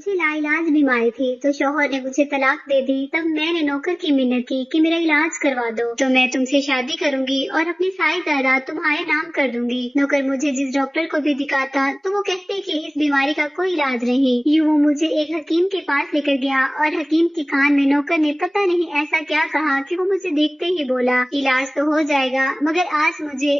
मुझे लाइलाज बीमारी थी तो शौहर ने मुझे तलाक दे दी। तब मैंने नौकर की मिन्नत की कि मेरा इलाज करवा दो तो मैं तुमसे शादी करूंगी और अपनी सारी जायदाद तुम्हारे नाम कर दूंगी। नौकर मुझे जिस डॉक्टर को भी दिखाता तो वो कहते कि इस बीमारी का कोई इलाज नहीं। यूं वो मुझे एक हकीम के पास लेकर गया और हकीम के कान में नौकर ने पता नहीं ऐसा क्या कहा कि वो मुझे देखते ही बोला, इलाज तो हो जाएगा मगर आज मुझे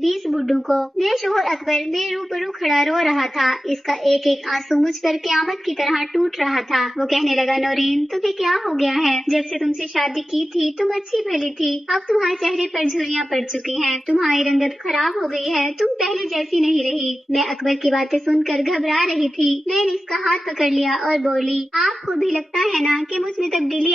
20 बुड्ढों को। मेरा शौहर अकबर मेरे रूबरू खड़ा रो रहा था। इसका एक एक आंसू मुझ पर क़यामत की तरह टूट रहा था। वो कहने लगा, नौरीन तुम्हें क्या हो गया है? जब से तुमसे शादी की थी तुम अच्छी भली थी, अब तुम्हारे चेहरे पर झुर्रियां पड़ चुकी हैं, तुम्हारी रंगत खराब हो गई है, तुम पहले जैसी नहीं रही। मैं अकबर की बातें सुनकर घबरा रही थी। मैंने इसका हाथ पकड़ लिया और बोली, आपको भी लगता है ना कि मुझ में तब्दीली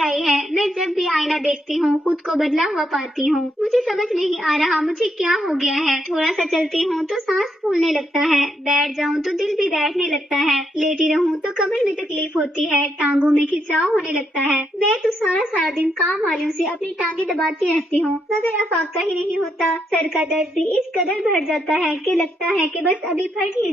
आई है? मैं जब भी आईना देखती हूँ खुद को बदला हुआ पाती हूँ। मुझे समझ नहीं आ रहा मुझे क्या हो गया है। थोड़ा सा चलती हूँ तो सांस फूलने लगता है, बैठ जाऊँ तो दिल भी बैठने लगता है, लेटी रहूँ तो कमर में तकलीफ होती है, टांगों में खिंचाव होने लगता है। मैं तो सारा दिन काम वालों से अपनी टांगे दबाती रहती हूँ मगर अफाका ही नहीं होता। सर का दर्द भी इस कदर बढ़ जाता है कि लगता है कि बस अभी फट ही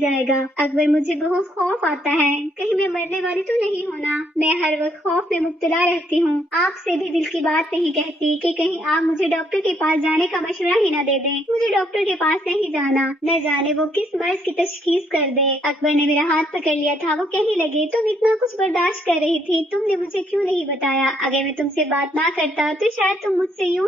जाएगा। अकबर मुझे बहुत खौफ आता है, कहीं मैं मरने वाली तो नहीं हूँ ना। मैं हर वक्त खौफ में मुब्तला रहती हूँ। आपसे भी दिल की बात नहीं कहती कि कहीं आप मुझे डॉक्टर के पास जाने का मशवरा ही न दे दें। मुझे डॉक्टर के पास नहीं जाना, न जाने वो किस मर्ज की तशखीस कर दे। अकबर ने मेरा हाथ पकड़ लिया था। वो कहने लगे, तुम इतना कुछ बर्दाश्त कर रही थी, तुमने मुझे क्यों नहीं बताया? अगर मैं तुमसे बात ना करता तो शायद तुम मुझसे यूं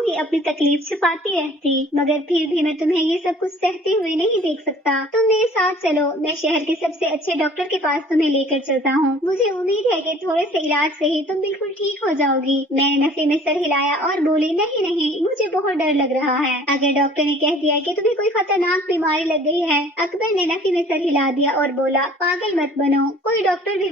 ही अपनी तकलीफ छुपाती रहती, मगर फिर भी मैं तुम्हें ये सब कुछ सहते हुए नहीं देख सकता। तुम मेरे साथ चलो, मैं शहर के सबसे अच्छे डॉक्टर के पास तुम्हें लेकर चलता हूँ। मुझे उम्मीद है कि थोड़े से इलाज से ही तुम बिल्कुल ठीक हो जाओगी। मैंने नफे में सर हिलाया और बोली, नहीं, मुझे बहुत डर लग रहा है। अगर डॉक्टर ने कह दिया कि तुम्हें कोई खतरनाक बीमारी लग गई है। अकबर ने नफी में सर हिला दिया और बोला, पागल मत बनो, कोई डॉक्टर भी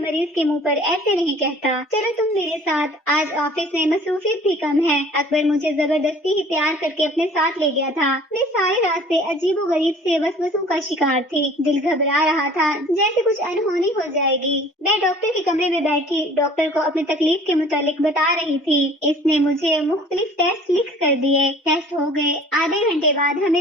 मरीज के मुंह पर ऐसे नहीं कहता। चलो तुम मेरे साथ, आज ऑफिस में मसरूफियत भी कम है। अकबर मुझे जबरदस्ती ही तैयार करके अपने साथ ले गया था। मैं सारे रास्ते अजीबो गरीब से वसवसों का शिकार थी। दिल घबरा रहा था जैसे कुछ अनहोनी हो जाएगी। मैं डॉक्टर के कमरे में बैठी डॉक्टर को अपनी तकलीफ के मुतालिक बता रही थी। इसने मुझे मुख्तलिफ टेस्ट लिख कर दिए। टेस्ट हो गए। आधे घंटे बाद हमें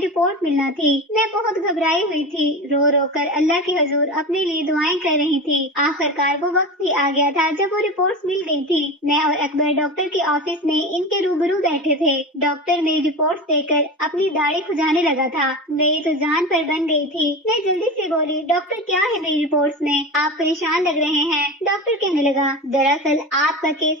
रिपोर्ट मिलना थी। मैं बहुत घबराई हुई थी, रो रो कर अल्लाह के हजूर अपने लिए दुआएं कर रही थी। आखिरकार वो वक्त भी आ गया था जब वो रिपोर्ट्स मिल गई थी। मैं और अकबर डॉक्टर के ऑफिस में इनके रूबरू बैठे थे। डॉक्टर मेरी रिपोर्ट्स देखकर अपनी दाढ़ी खुजाने लगा था। मेरी तो जान पर बन गई थी। मैं जल्दी से बोली, डॉक्टर क्या है मेरी रिपोर्ट्स में? आप परेशान लग रहे हैं। डॉक्टर कहने लगा, दरअसल आपका केस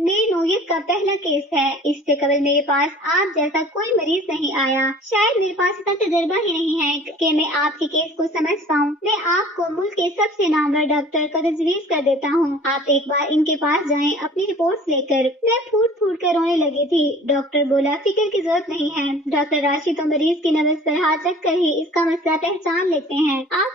मेरी नौयत का पहला केस है। इससे कबल मेरे पास आप जैसा कोई मरीज नहीं आया। शायद मेरे पास इतना तजर्बा ही नहीं है कि मैं आपके केस को समझ पाऊँ। मैं आपको मुल्क के सबसे नामवर डॉक्टर का तजवीज कर देता हूँ। आप एक बार इनके पास जाएं अपनी रिपोर्ट्स लेकर। मैं फूट फूट कर रोने लगी थी। डॉक्टर बोला, फिक्र की जरूरत नहीं है। डॉक्टर राशिद तो मरीज की नब्ज पर हाथ रख कर ही इसका मसला पहचान लेते हैं। आप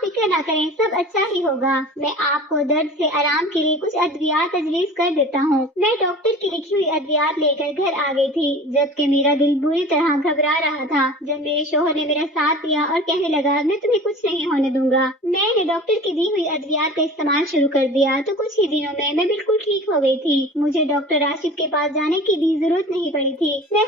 फिक्र ना करें, सब अच्छा ही होगा। मैं आपको दर्द से आराम के लिए कुछ अद्वियात तजवीज कर देता हूँ। मैं डॉक्टर की लिखी हुई अद्वियात लेकर घर आ गई थी, जबकि मेरा दिल बुरी तरह घबरा रहा था। जब मेरे शौहर ने मेरा साथ दिया और कहने लगा, मैं तुम्हें कुछ नहीं होने दूंगा। मैंने डॉक्टर की दी हुई अद्वियात का इस्तेमाल शुरू कर दिया तो कुछ ही दिनों में मैं बिल्कुल ठीक हो गई थी। मुझे डॉक्टर राशिद के पास जाने की भी जरूरत नहीं पड़ी थी। मैं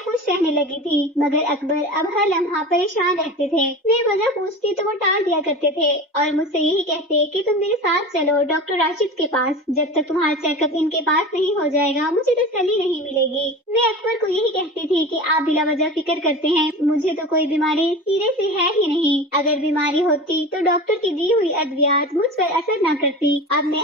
खुश रहने लगी थी, मगर अकबर अब हर लम्हा परेशान रहते थे। मैं वजह पूछती तो वो टाल दिया करते थे और मुझसे यही कहते कि तुम मेरे साथ चलो डॉक्टर राशिद के पास। जब तक तुम्हारा चेकअप इनके पास नहीं हो जाएगा मुझे तसल्ली नहीं मिलेगी। मैं अकबर को यही कहती थी कि आप बिला वजह फिक्र करते हैं, मुझे तो कोई बीमारी सिरे से है ही नहीं। अगर बीमारी होती तो डॉक्टर की दी हुई अद्वियात मुझ पर असर न करती। अब मैं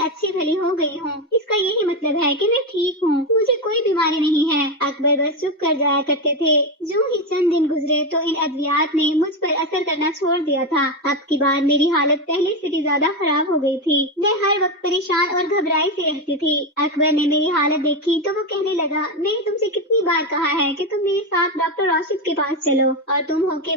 अच्छी भली हो गई हूँ, इसका यही मतलब है कि मैं ठीक हूँ, मुझे कोई बीमारी नहीं है। अकबर बस चुप कर जाया करते थे। जो ही चंद दिन गुजरे तो इन अद्वियात ने मुझ पर असर करना छोड़ दिया था। अब की बार मेरी हालत पहले से भी ज्यादा खराब हो गई थी। मैं हर वक्त परेशान और घबराई से रहती थी। अकबर ने मेरी हालत देखी तो वो कहने लगा, मैंने तुमसे कितनी बार कहा है कि तुम मेरे साथ डॉक्टर राशिद के पास चलो और तुम होके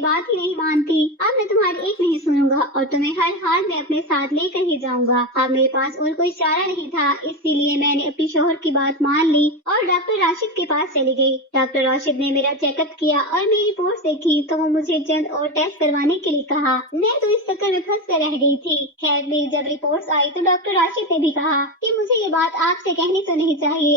बात ही नहीं मानती। अब मैं तुम्हारी एक नहीं सुनूंगा और तुम्हें हर हाल में अपने साथ लेकर ही जाऊंगा। अब मेरे पास और कोई चारा नहीं था, इसीलिए मैंने अपनी शौहर की बात मान ली और डॉक्टर राशिद के पास चली गई। डॉक्टर राशिद ने मेरा चेकअप किया और मेरी रिपोर्ट देखी तो वो मुझे चंद और टेस्ट करवाने के लिए कहा। मैं तो इस चक्कर में फंस कर रह गई थी। खैर मेरी जब रिपोर्ट्स आई तो डॉक्टर राशिद ने भी कहा कि मुझे ये बात आपसे कहनी तो नहीं चाहिए।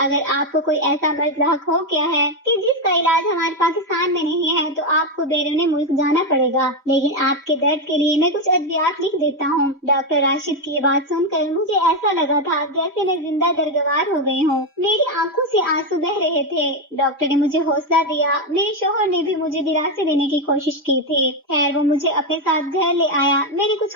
अगर आपको कोई ऐसा मर्ज लाक हो गया है कि जिसका इलाज हमारे पाकिस्तान में नहीं है तो आपको बैरून मुल्क जाना पड़ेगा, लेकिन आपके दर्द के लिए मैं कुछ अद्वियात लिख देता हूँ। डॉक्टर राशिद की ये बात सुनकर मुझे ऐसा लगा था जैसे मैं जिंदा दरगवार हो गई हूँ। मेरी आंखों से आंसू बह रहे थे। डॉक्टर ने मुझे हौसला दिया। मेरे शौहर ने भी मुझे दिलासे देने की कोशिश की थी। खैर वो मुझे अपने साथ घर ले आया। मैंने कुछ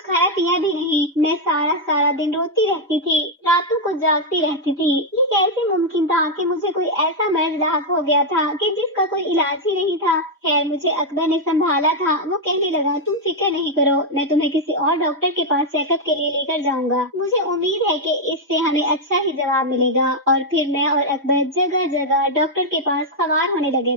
खाया पिया भी नहीं। मैं सारा सारा दिन रोती रहती थी, रातों को जागती रहती थी। ये कैसे मुमकिन था कि मुझे कोई ऐसा मर्ज लाक हो गया था कि जिसका कोई इलाज ही नहीं था। खैर मुझे अकबर ने संभाला था। वो कहने लगा, तुम फिक्र नहीं करो, मैं तुम्हें किसी और डॉक्टर के पास चेकअप के लिए लेकर जाऊंगा। मुझे उम्मीद है कि इससे हमें अच्छा ही जवाब मिलेगा। और फिर मैं और अकबर जगह जगह डॉक्टर के पास सवार होने लगे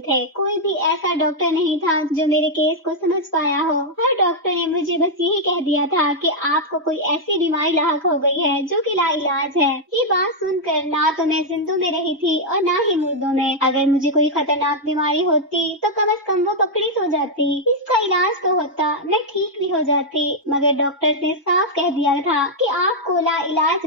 थे। कोई भी ऐसा डॉक्टर नहीं था जो मेरे केस को समझ पाया हो। हर डॉक्टर ने मुझे बस यही कह दिया था कि आपको कोई ऐसी बीमारी लाक हो गई है जो कि लाइलाज है। ये बात सुनकर ना तो मैं जिंदों में रही थी और ना ही मुर्दों में। अगर मुझे कोई खतरनाक बीमारी होती तो कम से कम वो पकड़ी हो जाती, इसका इलाज तो होता, मैं ठीक भी हो जाती। मगर डॉक्टर ने साफ कह दिया था कि आपको लाइलाज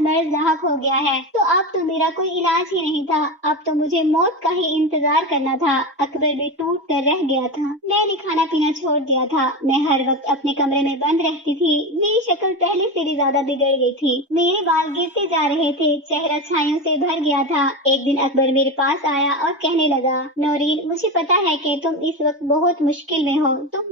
मर्ज लाक हो गया है। तो अब तो मेरा कोई इलाज ही नहीं था, अब तो मुझे मौत का ही इंतजार करना था। अकबर भी टूट कर रह गया था। मैंने खाना पीना छोड़ दिया था। मैं हर वक्त अपने कमरे में बंद रहती थी। मेरी शक्ल पहले से भी ज्यादा बिगड़ गई थी। मेरे बाल गिरते जा रहे थे, चेहरा छाइयों से भर गया था। एक दिन अकबर मेरे पास आया और कहने लगा, नौरीन, मुझे पता है कि तुम इस वक्त बहुत मुश्किल में हो, तुम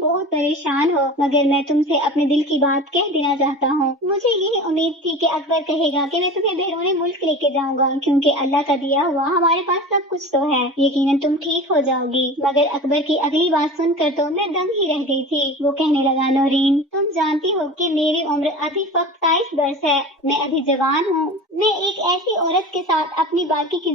बहुत परेशान हो, मगर मैं तुमसे अपने दिल की बात कह देना चाहता हूँ। मुझे यही उम्मीद थी कि अकबर कहेगा कि मैं तुम्हें बैरूनी मुल्क लेके जाऊंगा, क्योंकि अल्लाह का दिया हुआ हमारे पास सब कुछ तो है, यकीनन तुम ठीक हो जाओगी। मगर अकबर की अगली बात सुनकर तो मैं दंग ही रह गई थी। वो कहने लगा, नौरीन, तुम जानती हो कि मेरी उम्र अभी फक्त 22 वर्ष है, मैं अभी जवान हूँ। मैं एक ऐसी औरत के साथ अपनी बाकी की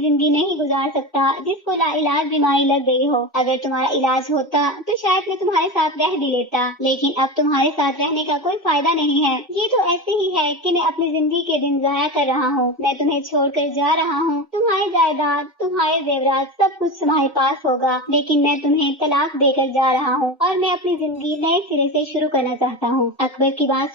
जिंदगी नहीं गुजार सकता जिसको लाइलाज बीमारी लग गई हो। अगर तुम्हारा इलाज होता तो शायद मैं तुम्हारे साथ रह भी लेता, लेकिन अब तुम्हारे साथ रहने का कोई फायदा नहीं है। ये तो ऐसे ही है कि मैं अपनी जिंदगी के दिन जाया कर रहा हूँ। मैं तुम्हें छोड़कर जा रहा हूँ। तुम्हारी जायदाद, तुम्हारे जेवरात, सब कुछ तुम्हारे पास होगा, लेकिन मैं तुम्हें तलाक देकर जा रहा हूँ और मैं अपनी जिंदगी नए सिरे से शुरू करना चाहता हूँ। अकबर की बात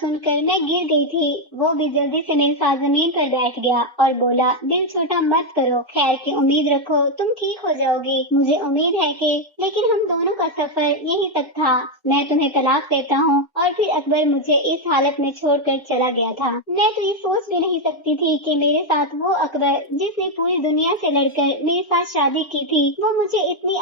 सुनकर मैं गिर गई थी। वो भी जल्दी से मेरे साथ जमीन पर बैठ गया और बोला, दिल छोटा मत करो, खैर की उम्मीद रखो, तुम ठीक हो जाओगी। मुझे उम्मीद है कि, लेकिन हम दोनों का सफर यहीं तक था। मैं तुम्हें तलाक देता हूँ। और फिर अकबर मुझे इस हालत में छोड़कर चला गया था। मैं तो ये सोच भी नहीं सकती थी कि मेरे साथ वो अकबर जिसने पूरी दुनिया से लड़कर मेरे साथ शादी की थी, वो मुझे इतनी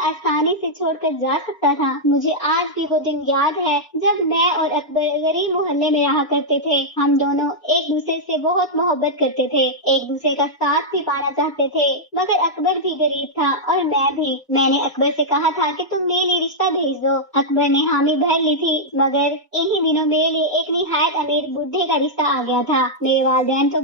आसानी से छोड़कर जा सकता था। मुझे आज भी वो दिन याद है जब मैं और अकबर गरीब मोहल्ले में रहा करते थे। हम दोनों एक दूसरे से बहुत मोहब्बत करते थे, एक दूसरे का साथ भी पाना चाहते थे, मगर अकबर भी गरीब था और मैं भी। मैंने अकबर से कहा था कि तुम मेरे लिए रिश्ता भेज दो। अकबर ने हामी भर ली थी, मगर इन्हीं दिनों मेरे लिए एक निहायत अमीर बुढ़े का रिश्ता आ गया था। मेरे वालिदैन तो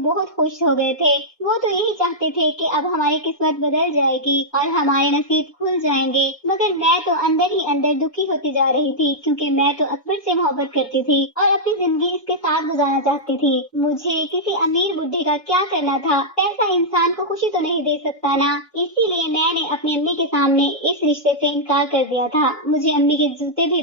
बहुत खुश हो गए थे। वो तो यही चाहते थे कि अब हमारी किस्मत बदल जाएगी और हमारे नसीब खुल जाएंगे, मगर मैं तो अंदर ही अंदर दुखी होती जा रही थी, क्योंकि मैं तो अकबर से मोहब्बत करती थी और अपनी जिंदगी इसके साथ गुजारना चाहती थी। मुझे किसी अमीर बुढ़े का क्या करना था? पैसा इंसान को खुशी तो नहीं दे सकता ना। इसीलिए मैंने अपनी अम्मी के सामने इस रिश्ते से इनकार कर दिया था। मुझे अम्मी के जूते भी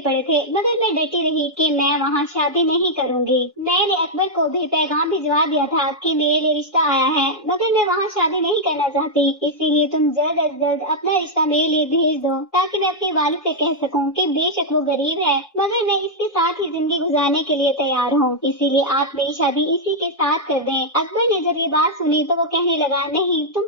पड़े थे, मगर मैं डटी रही कि मैं वहाँ शादी नहीं करूँगी। मैंने अकबर को भी पैगाम भिजवा दिया था कि मेरे लिए रिश्ता आया है, मगर मैं वहाँ शादी नहीं करना चाहती। इसीलिए तुम जल्द अज जल्द अपना रिश्ता मेरे लिए भेज दो, ताकि मैं अपने वालिद से कह सकूँ कि बेशक वो गरीब है, मगर मैं इसके साथ ही जिंदगी गुजारने के लिए तैयार हूँ। इसीलिए आप मेरी शादी इसी के साथ कर दें। अकबर ने जब ये बात सुनी तो वो कहने लगा, नहीं, तुम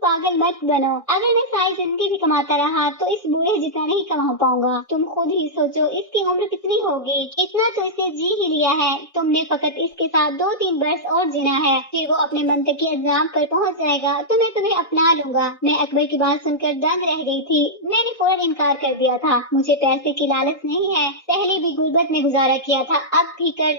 पागल मत बनो। अगर मैं सारी जिंदगी भी कमाता रहा तो इस बूढ़े जितना नहीं कमा पाऊंगा। तुम खुद ही सोचो, इसकी उम्र कितनी होगी? इतना तो इसे जी ही लिया है। तुमने फकत इसके साथ 2-3 बरस और जीना है, फिर वो अपने मंतकी अंजाम पर पहुंच जाएगा तो मैं तुम्हें अपना लूंगा। मैं अकबर की बात सुनकर दंग रह गई थी। मैंने फौरन इनकार कर दिया था। मुझे पैसे की लालच नहीं है, पहले भी गुर्बत में गुजारा किया था, अब भी कर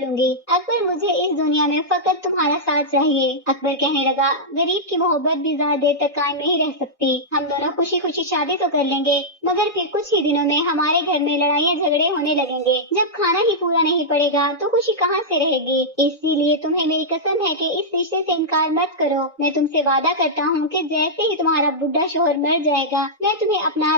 लूंगी। अकबर, मुझे इस दुनिया में फकत तुम्हारा साथ चाहिए। अकबर कहने लगा, गरीब की मोहब्बत भी ज्यादा देर तक कायम नहीं रह सकती। हम दोनों खुशी खुशी शादी तो कर लेंगे, मगर फिर कुछ ही दिनों में हमारे घर में लड़ाइयाँ झगड़े होने लगेंगे। जब खाना ही पूरा नहीं पड़ेगा तो खुशी कहाँ से रहेगी? इसीलिए तुम्हें मेरी कसम है कि इस रिश्ते से इनकार मत करो। मैं तुमसे वादा करता हूँ हूँ कि जैसे ही तुम्हारा बुढ़ा शोहर मर जाएगा मैं तुम्हें अपना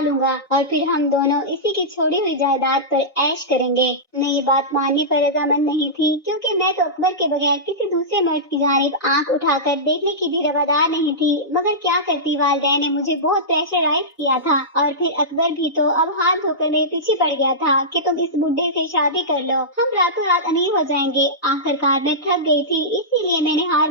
लूंगा और फिर हम दोनों इसी की छोड़ी हुई जायदाद पर ऐश करेंगे। मैं ये बात मानने पर रजामंद नहीं थी, क्योंकि मैं तो अकबर के बगैर किसी दूसरे मर्द की जानिब आंख उठाकर देखने की भी रवादार नहीं थी। मगर क्या करती, वालिदैन ने मुझे बहुत प्रेशराइज किया था और फिर अकबर भी तो अब हाथ धोकर मेरे पीछे पड़ गया था कि तुम इस बुढ़े से शादी कर लो, हम रातों रात अमीर हो जाएंगे। आखिरकार मैं थक गई थी, इसीलिए मैंने हार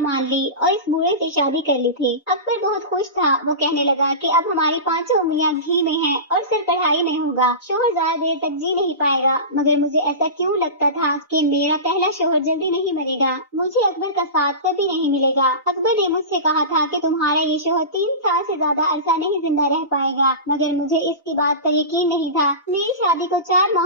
मान ली और इस बूढ़े से शादी कर ली थी। अकबर बहुत खुश था। वो कहने लगा कि अब हमारी पांचों उंगलियां घी में हैं और सिर कढ़ाई में होगा। शोहर ज्यादा देर तक जी नहीं पाएगा। मगर मुझे ऐसा क्यों लगता था कि मेरा पहला शोहर जल्दी नहीं मरेगा, मुझे अकबर का साथ कभी नहीं मिलेगा। अकबर ने मुझसे कहा था कि तुम्हारा ये शोहर 3 साल से ज्यादा अरसा नहीं जिंदा रह पाएगा, मगर मुझे इसकी बात पर यकीन नहीं था। मेरी शादी को 4 माह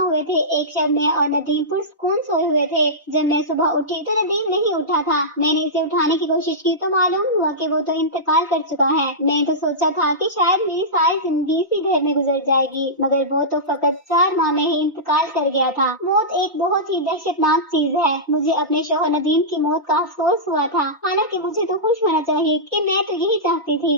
हुए थे। एक शब मैं और नदीम पुरसकून सोए हुए थे। जब मैं सुबह उठी तो नदीम नहीं उठा था। मैंने इसे उठाने की कोशिश की तो मालूम हुआ कि वो तो इंतकाल कर चुका है। मैं तो सोचा था कि शायद मेरी सारी जिंदगी इसी घर में गुजर जाएगी, मगर वो तो फकत 4 माह में ही इंतकाल कर गया था। मौत एक बहुत ही दहशतनाक चीज है। मुझे अपने शौहर नदीम की मौत का अफसोस हुआ था। हालांकि मुझे तो खुश होना चाहिए कि मैं तो यही चाहती थी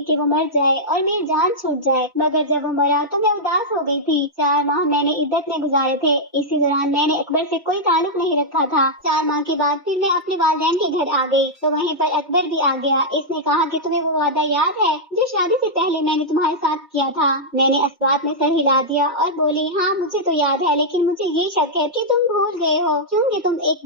कि वो मर जाए और मेरी जान छूट जाए, मगर जब वो मरा तो मैं उदास हो गई थी। 4 माह मैंने इद्दत में गुजारे थे। इसी दौरान मैंने अकबर से कोई ताल्लुक नहीं रखा था। 4 माह के बाद फिर मैं अपने वालिदैन के घर आ गई तो वहीं पर अकबर भी आ गया। इसने कहा कि तुम्हें वो वादा याद है जो शादी से पहले मैंने तुम्हारे साथ किया था? मैंने अस्बात में सर हिला दिया और बोली, हाँ मुझे तो याद है, लेकिन मुझे ये शक है कि तुम भूल गए हो क्योंकि तुम एक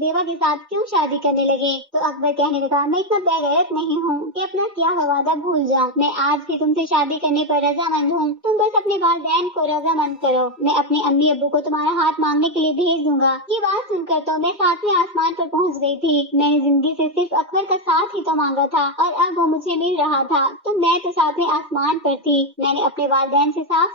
बेवा के साथ क्यों शादी करने लगे। तो अकबर कहने लगा, मैं इतना बेगैरत नहीं हूँ कि अपना किया हुआ वादा भूल जाऊँ। मैं आज भी तुमसे शादी करने पर रजामंद हूँ। तुम बस अपने वालिदैन को रजामंद करो। मैं अपने अम्मी अब्बू को तुम्हारा हाथ मांगने के लिए भेज दूंगा। ये बात सुनकर तो मैं 7वें आसमान पर पहुँच गई थी। मैंने जिंदगी से सिर्फ अकबर का साथ ही तो मांगा था और अब वो मुझे मिल रहा था तो मैं तो 7वें आसमान पर थी। मैंने अपने वालिदैन से साफ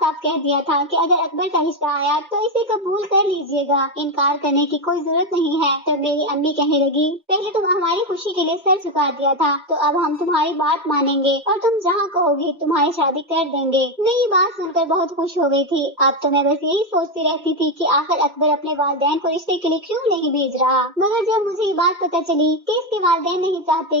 साफ कह दिया था कि अगर अकबर का रिश्ता आया तो इसे कबूल कर लीजिएगा, इनकार करने की कोई जरूरत नहीं है। तो मेरी अम्मी कहने लगी, पहले तुम हमारी खुशी के लिए सर झुका दिया था तो अब हम तुम्हारी बात मानेंगे और तुम जहाँ कहोगी तुम्हारी शादी कर देंगे। मैं ये बात सुनकर बहुत खुश हो गई थी। अब तो मैं बस यही सोचती रहती थी कि आखिर अकबर अपने वालिदैन को रिश्ते के लिए क्यों नहीं भेज रहा। मगर जब मुझे ये बात पता चली कि इसके वालिदैन नहीं चाहते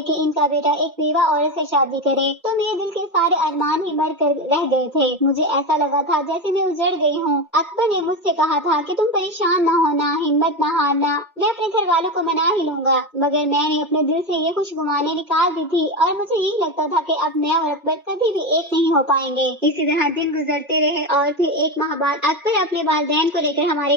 कि इनका बेटा एक बेवा औरत से शादी करे तो मेरे दिल के सारे अरमान ही मर कर रह गए थे। मुझे ऐसा लगा था जैसे मैं उजड़ गई हूँ। अकबर ने मुझसे कहा था कि तुम परेशान न होना, हिम्मत न हारना, मैं अपने घर वालों को मना ही लूंगा। मगर मैंने अपने दिल से ये खुशगुमानी निकाल दी थी और मुझे यही लगता था कि अब मैं और अकबर कभी भी एक नहीं हो पाएंगे। इसी तरह दिन गुजरते रहे और फिर 1 माह बाद अकबर अपने वालिदैन को लेकर हमारे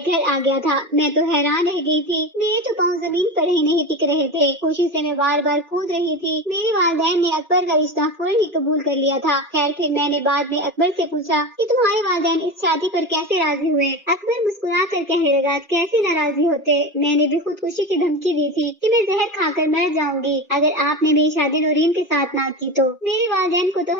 घर आ गया था। मैं तो हैरान रह गई थी। मेरे तो पाँव जमीन पर ही नहीं टिक रहे थे। खुशी से मैं बार बार कूद रही थी। मेरे वालिदैन ने अकबर का रिश्ता फौरन ही कबूल कर लिया था। खैर फिर मैंने बाद में अकबर से पूछा कि तुम्हारे वालिदैन इस शादी पर कैसे राजी हुए। अकबर मुस्कुरा कर कहने लगा, कैसे नाराजी होते, मैंने भी खुदकुशी की धमकी दी थी कि मैं जहर खाकर मर जाऊंगी अगर आपने मेरी शादी नूरीन के साथ ना की तो। मेरे वालिदैन को तो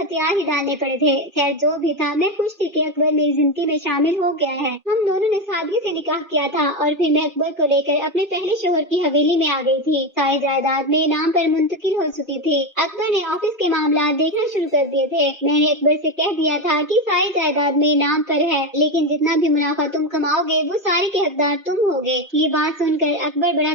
हथियार ही डालने पड़े थे। खैर जो भी था, मैं खुश थी कि अकबर मेरी जिंदगी में शामिल हो गया है। हम दोनों ने सादगी से निकाह किया था और फिर मैं अकबर को लेकर अपने पहले शोहर की हवेली में आ गई थी। सारी जायदाद मेरे नाम पर मुंतकिल हो चुकी थी। अकबर ने ऑफिस के मामला देखना शुरू कर दिए थे। मैंने अकबर से कह दिया था कि सारी जायदाद मेरे नाम पर है, लेकिन जितना भी मुनाफा तुम कमाओगे वो सारे के हकदार तुम होगे। ये बात सुनकर अकबर बड़ा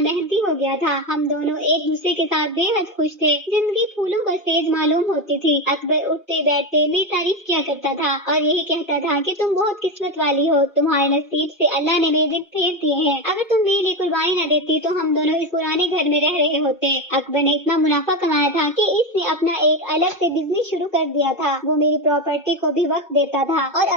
मेहनती हो गया था। हम दोनों एक दूसरे के साथ बेहद खुश थे। जिंदगी फूलों पर सेज मालूम होती थी। अकबर उठते बैठते मेरी तारीफ किया करता था और यही कहता था कि तुम बहुत किस्मत वाली हो, तुम्हारे नसीब से अल्लाह ने मेरे दिन फेर दिए हैं। अगर तुम मेरे लिए कुर्बानी न देती तो हम दोनों इस पुराने घर में रह रहे होते। अकबर ने इतना मुनाफा कमाया था कि इसने अपना एक अलग से बिजनेस शुरू कर दिया था। वो मेरी प्रॉपर्टी को भी वक्त देता था और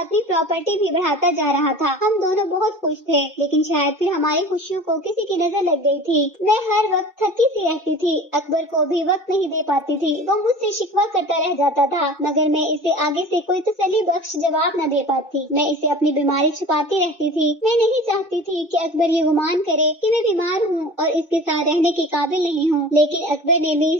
अपनी प्रॉपर्टी भी बढ़ाता जा रहा था। हम दोनों बहुत खुश थे, लेकिन शायद फिर हमारी खुशियों को किसी की नजर लग गई थी। मैं हर वक्त थकी सी रहती थी। अकबर को भी वक्त नहीं दे पाती थी। वो मुझसे शिकवा करता रह जाता था, मगर मैं इसे आगे से कोई तसल्ली बख्श जवाब न दे पाती। मैं इसे अपनी बीमारी छुपाती रहती थी। मैं नहीं चाहती थी कि अकबर ये गुमान करे कि मैं बीमार हूँ और इसके साथ रहने के काबिल नहीं हूँ, लेकिन अकबर ने मेरी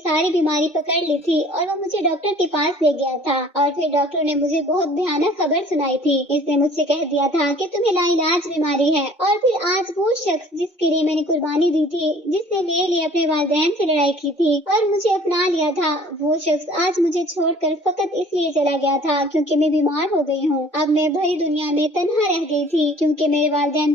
सारी बीमारी पकड़ ली थी और वो मुझे डॉक्टर के पास ले गया था और फिर डॉक्टर ने मुझे बहुत भयानक खबर सुनाई थी। इसने मुझसे कह दिया था कि तुम्हें लाइलाज बीमारी है। और फिर आज वो शख्स जिसके लिए मैंने कुर्बानी दी थी, जिसने मेरे लिए अपने वालिदैन से लड़ाई की थी और मुझे अपना लिया था, वो शख्स आज मुझे छोड़कर फकत इसलिए चला गया था क्योंकि मैं बीमार हो गई हूँ। अब मैं भरी दुनिया में तन्हा रह गई थी क्योंकि मेरे वालिदैन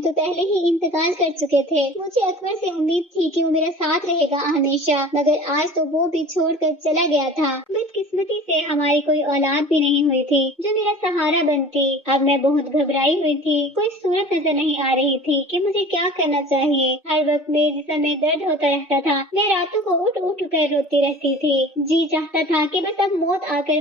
तो पहले ही इंतकाल कर चुके थे। मुझे अकबर से उम्मीद थी कि वो मेरा साथ रहेगा हमेशा, मगर आज तो वो भी छोड़कर चला गया था। बदकिस्मती गलती से हमारी कोई औलाद भी नहीं हुई थी जो मेरा सहारा बनती। अब मैं बहुत घबराई हुई थी, कोई सूरत नजर नहीं आ रही थी कि मुझे क्या करना चाहिए। हर वक्त मेरे जिस्म में दर्द होता रहता था, मैं रातों को उठ उठ कर रोती रहती थी। जी चाहता था कि बस अब मौत आकर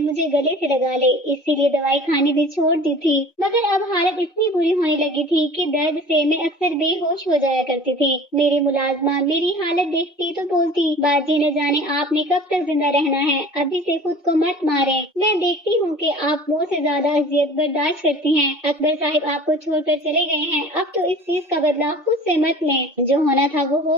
मुझे गले से लगा ले, इसीलिए दवाई खानी भी छोड़ दी थी। मगर अब हालत इतनी बुरी होने लगी थी कि दर्द से मैं अक्सर बेहोश हो जाया करती थी। मेरी मुलाजमा मेरी हालत देखती तो बोलती, बाजी न जाने आपने कब तक जिंदा रहना है, अभी से खुद को मत मारे। मैं देखती हूँ कि आप मुझ से ज्यादा अजियत बर्दाश्त करती हैं। अकबर साहिब आपको छोड़कर चले गए हैं, अब तो इस चीज का बदला खुद से मत लें। जो होना था वो हो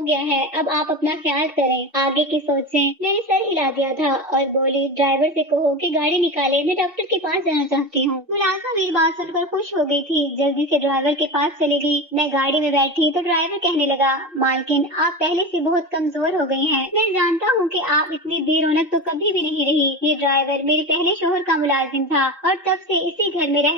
गया है, अब आप अपना ख्याल करें, आगे की सोचें। मैंने सर हिला दिया था और बोली, ड्राइवर से कहो कि गाड़ी निकाले, मैं डॉक्टर के पास जाना चाहती हूँ। मुलाजिमा मेरी बात सुनकर खुश हो गई थी, जल्दी से ड्राइवर के पास चली गई। मैं गाड़ी में बैठी तो ड्राइवर कहने लगा, मालकिन आप पहले से बहुत कमजोर हो गई हैं। मैं जानता हूँ कि आप इतनी बेरौनक तो कभी भी नहीं रही। ये ड्राइवर मेरे पहले शोहर का मुलाजिम था और तब से इसी घर में रह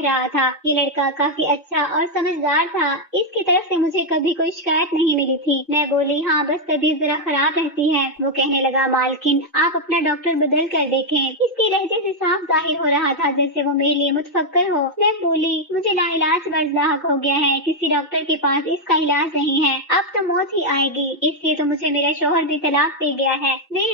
रहा था। ये लड़का काफी अच्छा और समझदार था, इसकी तरफ से मुझे कभी कोई शिकायत नहीं मिली थी। मैं बोली, हाँ बस तबीयत जरा खराब रहती है। वो कहने लगा, मालकिन आप अपना डॉक्टर बदल कर देखें। इसके लहजे से साफ जाहिर हो रहा था जैसे वो मेरे लिए मुतफक्कर हो। मैं बोली, मुझे लाइलाज बर्दाश्त हो गया है, किसी डॉक्टर के पास इसका इलाज नहीं है, अब तो मौत ही आएगी, इसलिए तो मुझे मेरा शोहर भी तलाक दे गया है। मेरे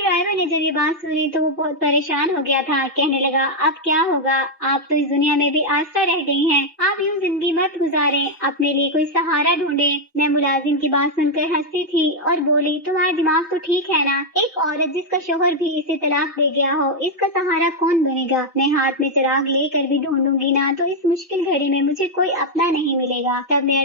ड्राइवर ने जब ये बात सुनी तो वो बहुत परेशान हो गया था। कहने लगा, अब क्या होगा, आप तो इस दुनिया में भी आसरा रह गई हैं, आप यूँ जिंदगी मत गुजारें, अपने लिए कोई सहारा ढूंढे। मैं मुलाजिम की बात सुनकर हंसी थी और बोली, तुम्हारा दिमाग तो ठीक है ना, एक औरत जिसका शोहर भी इसे तलाक दे गया हो, इसका सहारा कौन बनेगा। मैं हाथ में चिराग लेकर भी ढूंढूंगी ना तो इस मुश्किल घड़ी में मुझे कोई अपना नहीं मिलेगा। तब मेरा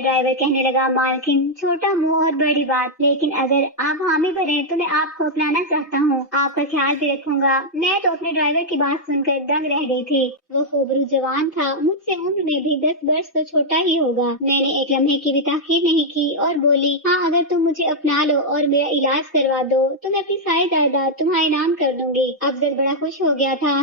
ड्राइवर कहने लगा, मालकिन छोटा मुंह और बड़ी बात, लेकिन अगर आप हामी भरे तो मैं आपको अपनाना चाहता हूँ, आपका ख्याल भी रखूंगा। मैं तो अपने ड्राइवर की बात सुनकर दंग रह गई थी। वो खूबरू जवान था, मुझसे उम्र में भी 10 वर्ष तो छोटा ही होगा। मैंने एक लम्हे की भी ताखीर नहीं की और बोली, हाँ अगर तुम मुझे अपना लो और मेरा इलाज करवा दो तो मैं अपनी सारी जायदाद तुम्हारे नाम कर दूंगी। अफजल बड़ा खुश हो गया था।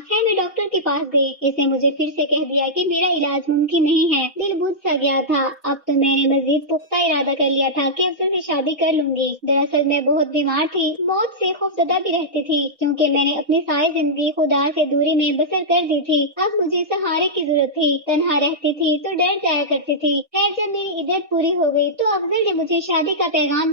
खैर मैं डॉक्टर के पास गई, इसने मुझे फिर से कह दिया कि मेरा इलाज मुमकिन नहीं है। दिल बुझ सा गया था। अब तो मैंने मजीद पुख्ता इरादा कर लिया था कि अफजल से शादी कर लूंगी। दरअसल मैं बहुत बीमार थी, मौत से खौफजदा भी रहती थी, क्योंकि मैंने अपनी सारी जिंदगी खुदा से दूरी में बसर कर दी थी। अब मुझे सहारे की जरूरत थी। तन्हा रहती थी तो डर जाया करती थी। खैर जब मेरी इद्दत पूरी हो गई तो अफजल ने मुझे शादी का पैगाम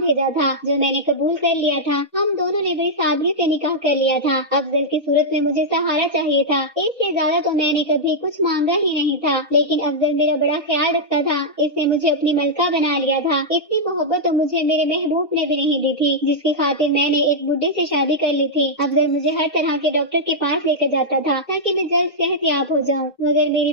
भेजा था, जो मैंने कबूल कर लिया था। हम दोनों ने बड़ी सादगी से निकाह कर लिया था। अफजल की सूरत में मुझे सहारा चाहिए था, इससे ज्यादा तो मैंने कभी कुछ मांगा ही नहीं था, लेकिन अफजल मेरा बड़ा ख्याल रखता था। इसने मुझे अपनी मलका बना लिया था। इतनी मोहब्बत तो मुझे मेरे महबूब ने भी नहीं दी थी, जिसकी खातिर मैंने एक बुढ़े से शादी कर ली थी। अफजल मुझे हर तरह के डॉक्टर के पास लेकर जाता था ताकि मैं जल्द सेहतयाब हो जाऊं, मगर मेरी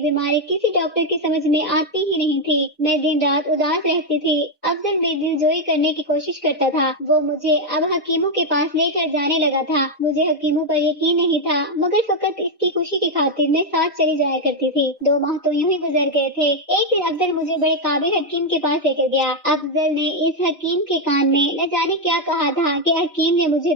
बीमारी किसी डॉक्टर की समझ में आती ही नहीं थी। मैं दिन रात उदास रहती थी। अफजल मेरी दिलजोई करने की कोशिश करता था। वो मुझे अब हकीमों के पास लेकर जाने लगा था। मुझे हकीमों पर यकीन नहीं था, मगर फकत इसकी खुशी की खातिर मैं साथ चली जाया करती थी। 2 माह तो यूं ही गुजर गए थे। एक दिन अफजल मुझे बड़े काबिल हकीम के पास लेकर गया। अफजल ने इस हकीम के कान में न जाने क्या कहा था कि हकीम ने मुझे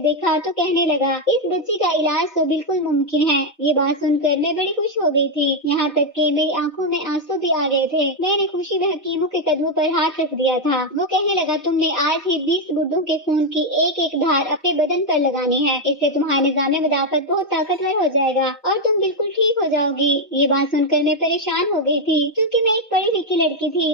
देखा तो कहने लगा, इस बच्ची का इलाज तो बिल्कुल मुमकिन है। ये बात सुनकर मैं बड़ी खुश हो गई थी, यहाँ तक कि मेरी आंखों में आंसू भी आ गए थे। मैंने खुशी में हकीमों के कदमों पर हाथ रख दिया था। वो कहने लगा, तुमने आज ही 20 बुड्ढों के खून की एक एक धार अपने बदन पर लगानी है, इससे तुम्हारा निजाम मदाफत बहुत ताकतवर हो जाएगा और तुम बिल्कुल ठीक हो जाओगी। ये बात सुनकर मैं परेशान हो गई थी, क्योंकि मैं एक पढ़ी लिखी लड़की थी।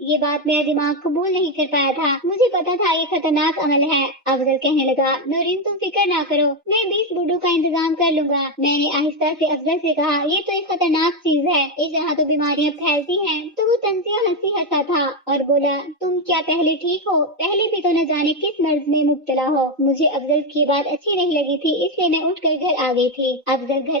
ये बात मेरा दिमाग कबूल नहीं कर पाया था। मुझे पता था ये खतरनाक अमल है। अफजल कहने लगा, नूरीन तुम फिक्र ना करो, मैं 20 बुड्ढों का इंतजाम कर लूंगा। मैंने आहिस्ता से अफजल से कहा, ये तो एक खतरनाक चीज है, इस यहाँ तो बीमारियाँ फैलती हैं। तो वो तंजिया हंसी हंसा था और बोला, तुम क्या पहले ठीक हो? पहले भी तो न जाने किस मर्ज में मुब्तला हो। मुझे अफजल की बात अच्छी नहीं लगी थी, इसलिए मैं उठकर घर आ गई थी। अफजल घर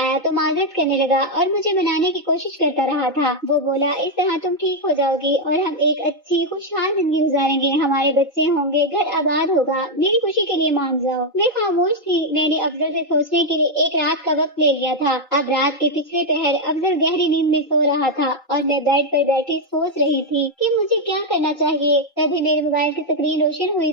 आया तो माजरत करने लगा और मुझे मनाने की कोशिश करता रहा था। वो बोला, इस तरह तुम ठीक हो जाओगी और हम एक अच्छी खुशहाल जिंदगी गुजारेंगे, हमारे बच्चे होंगे, घर आबाद होगा, मेरी खुशी के लिए मान जाओ। मैं खामोश थी। मैंने अफजल से सोचने के लिए एक रात का वक्त ले लिया था। अब रात के पिछले पहर अफजल गहरी नींद में सो रहा था और मैं बेड पर बैठी सोच रही थी कि मुझे क्या करना चाहिए। तभी मेरे मोबाइल की स्क्रीन रोशन हुई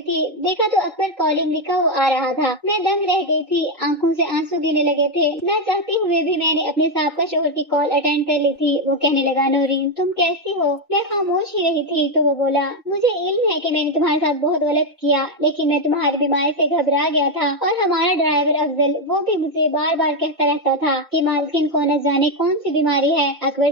थी। देखा तो अकबर कॉलिंग लिखा हुआ आ रहा था। मैं दंग रह गई थी, आंखों से आंसू गिरने लगे थे। न चाहते हुए भी मैंने अपने साहब का शोहर की कॉल अटेंड कर ली थी। वो कहने लगा, नौरीन तुम कैसी हो? मैं खामोश ही रही थी तो वो बोला, मुझे इल्म है कि मैंने तुम्हारे साथ बहुत गलत किया, लेकिन मैं तुम्हारी बीमारी से घबरा गया था और हमारा ड्राइवर अफजल वो भी मुझे बार बार कहता रहता था कि मालकिन को न जाने कौन सी बीमारी है। अकबर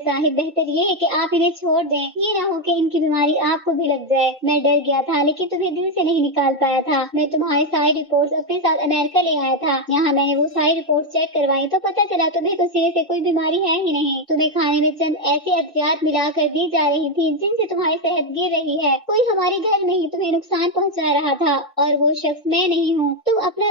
साहिब बेहतर ये है कि आप इन्हें छोड़ दें, ये ना हो कि इनकी बीमारी आपको भी लग जाए। मैं डर गया था लेकिन तुम्हें दिल से नहीं निकाल पाया था। मैं तुम्हारी सारी रिपोर्ट्स अपने साथ अमेरिका ले आया था। यहाँ मैंने वो सारी रिपोर्ट चेक करवाई तो पता चला तुम्हें तो सिरे से कोई बीमारी है ही नहीं। तुम्हें खाने में चंद ऐसी अद्वियात मिला कर दी जा रही थी जिनसे तुम्हारी सेहत गिर रही है। कोई हमारे घर में ही तुम्हें नुकसान पहुँचा रहा था और वो शख्स मैं नहीं हूँ। तुम अपना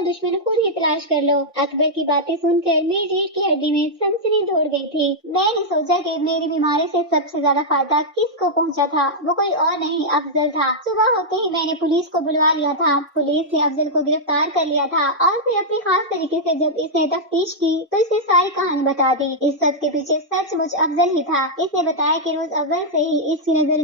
दुश्मन खुद ही तलाश कर लो। अकबर की बातें सुनकर मेरी रीढ़ की हड्डी में सनसनी दौड़ गई थी। मैंने सोचा कि मेरी बीमारी से सबसे ज्यादा फायदा किसको पहुँचा था? वो कोई और नहीं अफजल था। सुबह होते ही मैंने पुलिस को बुलवा लिया था। पुलिस ने अफजल को गिरफ्तार कर लिया था और फिर अपनी खास तरीके से जब इसने तफ्तीश की तो इसने सारी कहानी बता दी। इस सब के पीछे सचमुच अफजल ही था। इसने बताया कि रोज अव्वल से ही इसकी नजर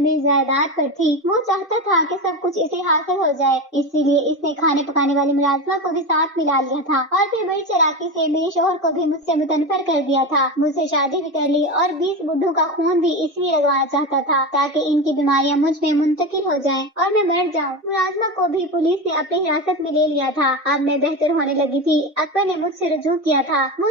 मेरी जायदाद पर थी। वो चाहता था कि सब कुछ इसे हासिल हो जाए, इसीलिए इसने खाने पकाने वाली मुलाजिमा को भी साथ मिला लिया था और फिर बड़ी चालाकी से मेरे शोहर को भी मुझसे मुतनफर कर दिया था। मुझसे शादी भी कर ली और 20 बुढ़ों का खून भी इसलिए लगवाना चाहता था ताकि इनकी बीमारियां मुझ में मुंतकिल हो जाएं और मैं मर जाऊं। मुलाजिमा को भी पुलिस ने अपनी हिरासत में ले लिया था। अब मैं बेहतर होने लगी थी। अकबर ने मुझसे रजू किया था। वो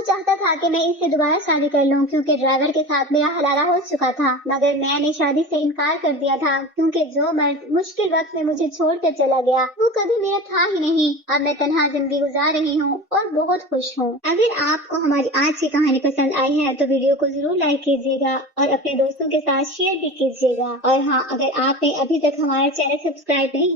चाहता था कि मैं इससे दोबारा शादी कर लूं क्योंकि ड्राइवर के साथ मेरा हलाला हो चुका था, मगर मैंने शादी से इनकार कर दिया था क्योंकि जो मर्द मुश्किल वक्त में मुझे छोड़कर चला गया वो कभी मेरा था ही नहीं। अब मैं तन्हा जिंदगी गुजार रही हूँ और बहुत खुश हूँ। अगर आपको हमारी आज की कहानी पसंद आई है तो वीडियो को जरूर लाइक कीजिएगा और अपने दोस्तों के साथ शेयर भी कीजिएगा। और हाँ, अगर आपने अभी तक हमारा चैनल सब्सक्राइब नहीं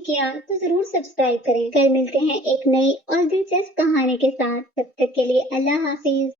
किया तो जरूर सब्सक्राइब करें। कल मिलते हैं एक नई और दिलचस्प कहानी के साथ। तब तक के लिए अल्लाह हाफिज।